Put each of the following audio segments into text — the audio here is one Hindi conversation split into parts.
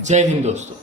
जय हिंद दोस्तों।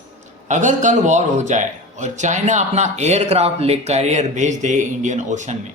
अगर कल वॉर हो जाए और चाइना अपना एयरक्राफ्ट ले कैरियर भेज दे इंडियन ओशन में,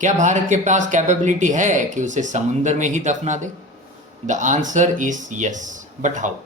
क्या भारत के पास कैपेबिलिटी है कि उसे समुंदर में ही दफना दे? The answer is yes, but how?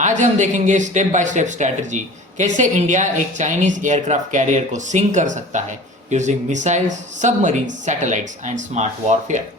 आज हम देखेंगे स्टेप बाय स्टेप स्ट्रैटेजी कैसे इंडिया एक चाइनीज एयरक्राफ्ट कैरियर को सिंक कर सकता है using missiles, submarine, satellites and smart warfare.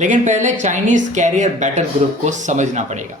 लेकिन पहले चाइनीज कैरियर बैटल ग्रुप को समझना पड़ेगा।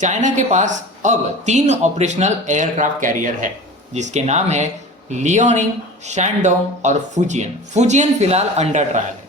चाइना के पास अब 3 ऑपरेशनल एयरक्राफ्ट कैरियर है, जिसके नाम है लियोनिंग, शैंडोंग और फुजियन। फुजियन फिलहाल अंडर ट्रायल है।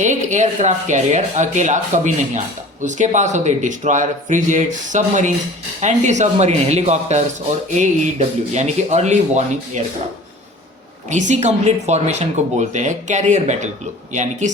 एक एयरक्राफ्ट कैरियर अकेला कभी नहीं आता, उसके पास होते destroyer, frigate, submarine, anti submarine helicopters और AEW यानी कि अर्ली वार्निंग एयरक्राफ्ट। इसी कंप्लीट फॉर्मेशन को बोलते हैं कैरियर बैटल ग्रुप यानी कि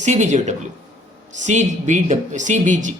CBG,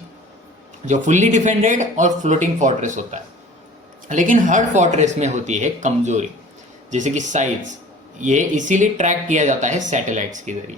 जो फुल्ली डिफेंडेड और फ्लोटिंग फोर्ट्रेस होता है। लेकिन हर फोर्ट्रेस में होती है कमजोरी, जैसे कि साइज। ये इसीलिए ट्रैक किया जाता है सैटेलाइट्स के जरिए।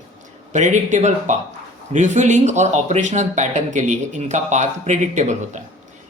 प्रेडिक्टेबल पाथ, रिफ्यूलिंग और ऑपरेशनल पैटर्न के लिए इनका पाथ प्रेडिक्टेबल होता है।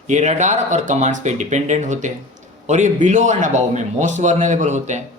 ये रडार और कमांड्स पे डिपेंडेंट होते हैं और ये बिलो एंड अबव में मोस्ट वर्नेरेबल होते हैं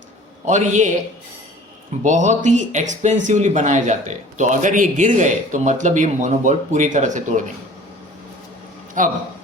और ये बहुत ही एक्सपेंसिवली बनाए जाते हैं। तो अगर ये गिर गए तो मतलब ये मोनोबॉल पूरी तरह से तोड़ देंगे। अब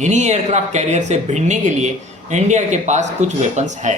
इन्हीं एयरक्राफ्ट कैरियर से भिड़ने के लिए इंडिया के पास कुछ वेपन्स है।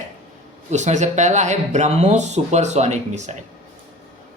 उसमें से पहला है ब्रह्मोस सुपरसोनिक मिसाइल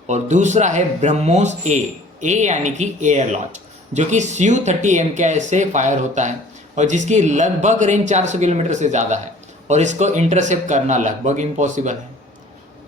और दूसरा है ब्रह्मोस ए यानी कि एयर लॉन्च, जो कि Su-30 MKI से फायर होता है और जिसकी लगभग रेंज 400 किलोमीटर से ज़्यादा है और इसको इंटरसेप्ट करना लगभग इम्पॉसिबल है।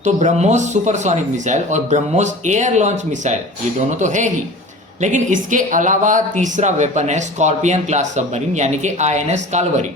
तो ब्रह्मोस सुपरसोनिक मिसाइल और ब्रह्मोस एयर लॉन्च मिसाइल, ये दोनों तो है ही, लेकिन इसके अलावा तीसरा वेपन है स्कॉर्पियन क्लास सबमरीन यानी कि INS कालवरी,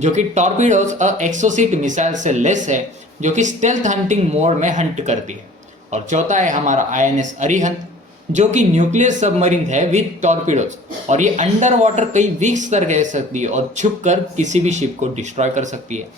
जो कि टॉर्पीडोज और एक्सोसिट मिसाइल से लेस है, जो कि स्टेल्थ हंटिंग मोड में हंट करती है। और चौथा है हमारा INS अरिहंत, जो कि न्यूक्लियर सबमरीन है विद टॉर्पीडोज और ये अंडर वाटर कई वीक्स तक रह सकती है और छुप कर किसी भी शिप को डिस्ट्रॉय कर सकती है।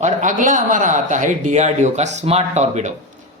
और अगला हमारा आता है DRDO का स्मार्ट टॉर्पीडो,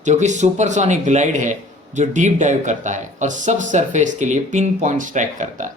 जो कि सुपरसोनिक ग्लाइड है, जो डीप डाइव करता है और सब सरफेस के लिए पिन पॉइंट स्ट्राइक करता है।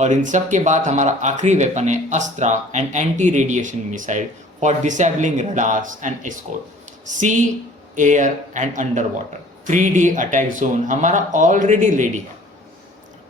और इन सब के बाद हमारा आखिरी वेपन है Astra and anti radiation missile for disabling radars and escort. Sea, air and under water 3D attack zone हमारा ऑलरेडी रेडी है।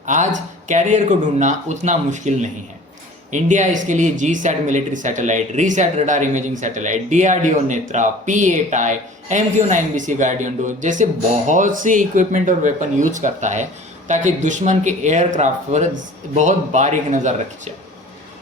आज कैरियर को ढूंढना उतना मुश्किल नहीं है। इंडिया इसके लिए GSAT military satellite, RISAT radar imaging satellite, DRDO Netra, P8I, MQ-9BC guardian 2 जैसे बहुत से इक्विपमेंट और वेपन यूज करता है ताकि दुश्मन के एयरक्राफ्ट पर बहुत बारीक नज़र रखी जाए।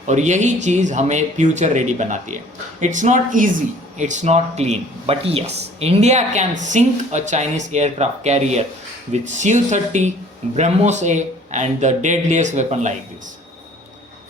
और यही चीज़ हमें फ्यूचर रेडी बनाती है। It's not easy, it's not clean, but yes, India can sink a Chinese aircraft carrier with Su-30, BrahMos A and the deadliest weapon like this.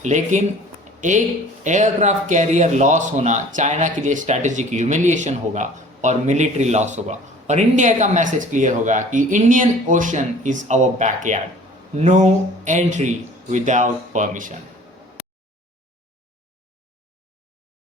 लेकिन एक एयरक्राफ्ट कैरियर लॉस होना चाइना के लिए स्ट्रैटेजिक ह्यूमिलिएशन होगा और मिलिट्री लॉस होगा और इंडिया का मैसेज क्लियर होगा कि Indian Ocean is our backyard, no entry without permission.